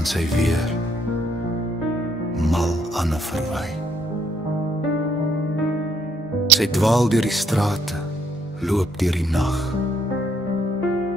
gaan sy weer mal Anna verwy. Sy dwaal deur die strate, loop deur die nag.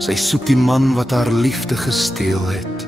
Sy soek die man wat haar liefde gesteel het.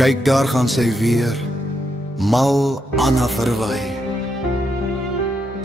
Kyk, daar gaan sy weer, mal Anna verwy.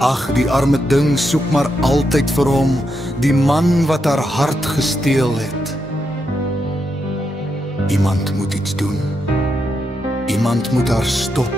Ag, die arme ding soek maar altyd vir hom, die man wat haar hart gesteel het. Iemand moet iets doen. Iemand moet haar stop.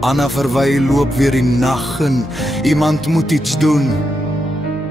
Anna verwy loop weer die nag in. Iemand moet iets doen.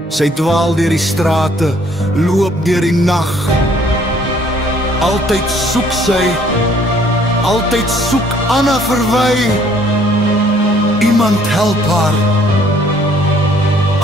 Sy dwaal deur die strate, loop deur die nag. Altyd soek sy, altyd soek Anna verwy. Iemand help haar,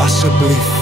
asseblief.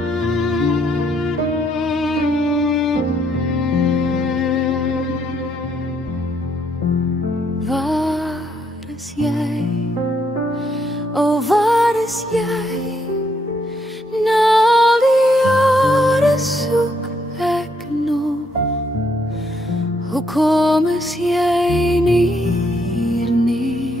Hoekom is jy nie hier nie?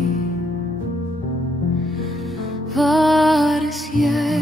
Waar is jy?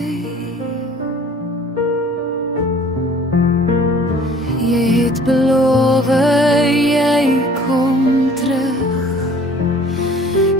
Jy het beloof jy kom terug.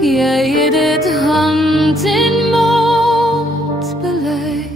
Jy het dit hand in mond belê.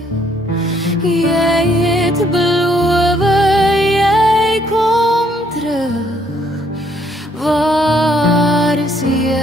Jy het beloof jy kom terug. Waar is jy?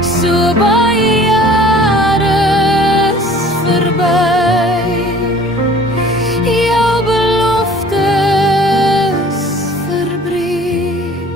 So baie jare is verby. Jou beloftes verbreek.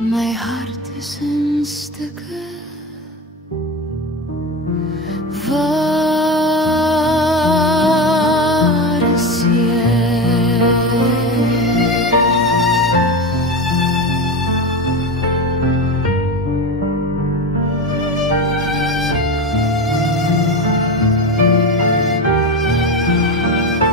My hart is in stukke. Waar is jy?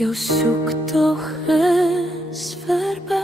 Jou soektog is verby.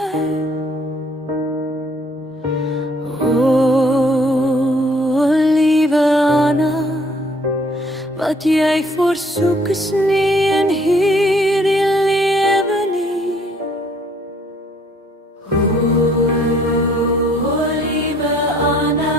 Liewe Anna, wat jy voorsoek is nie in hierdie lewe nie. Liewe Anna,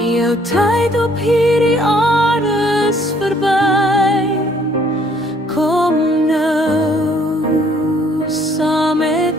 jou tyd op hierdie aarde is verby. Kom nou saam met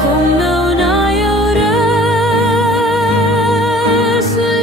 Kom nou na jou rus,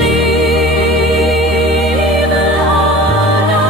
liewe Anna.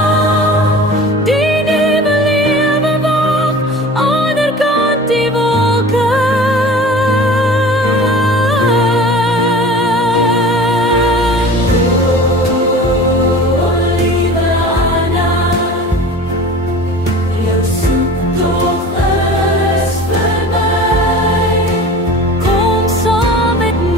Die nuwe lewe wag, ander kant die wolk.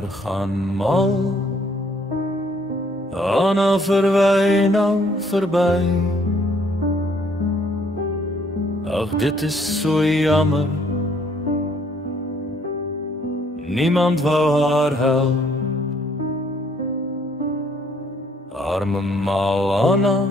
haar gaan mal. Anna verwy nou verby. Ag, dit is so jammer. Niemand wou haar help. Arme mal Anna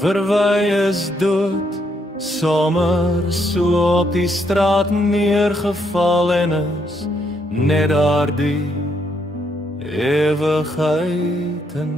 verwy is dood. Sommer so op die straat neergeval en is net daar die ewigheid in.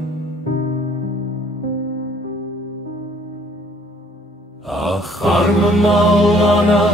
Ach, arme mal Anna,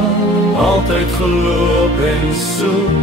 altyd geloop en soek.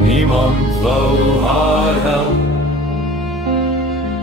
Niemand wou haar help.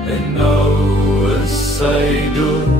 En nou is sy dood.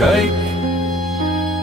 Kyk,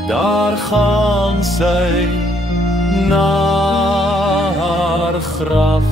daar gaan sy na haar graf.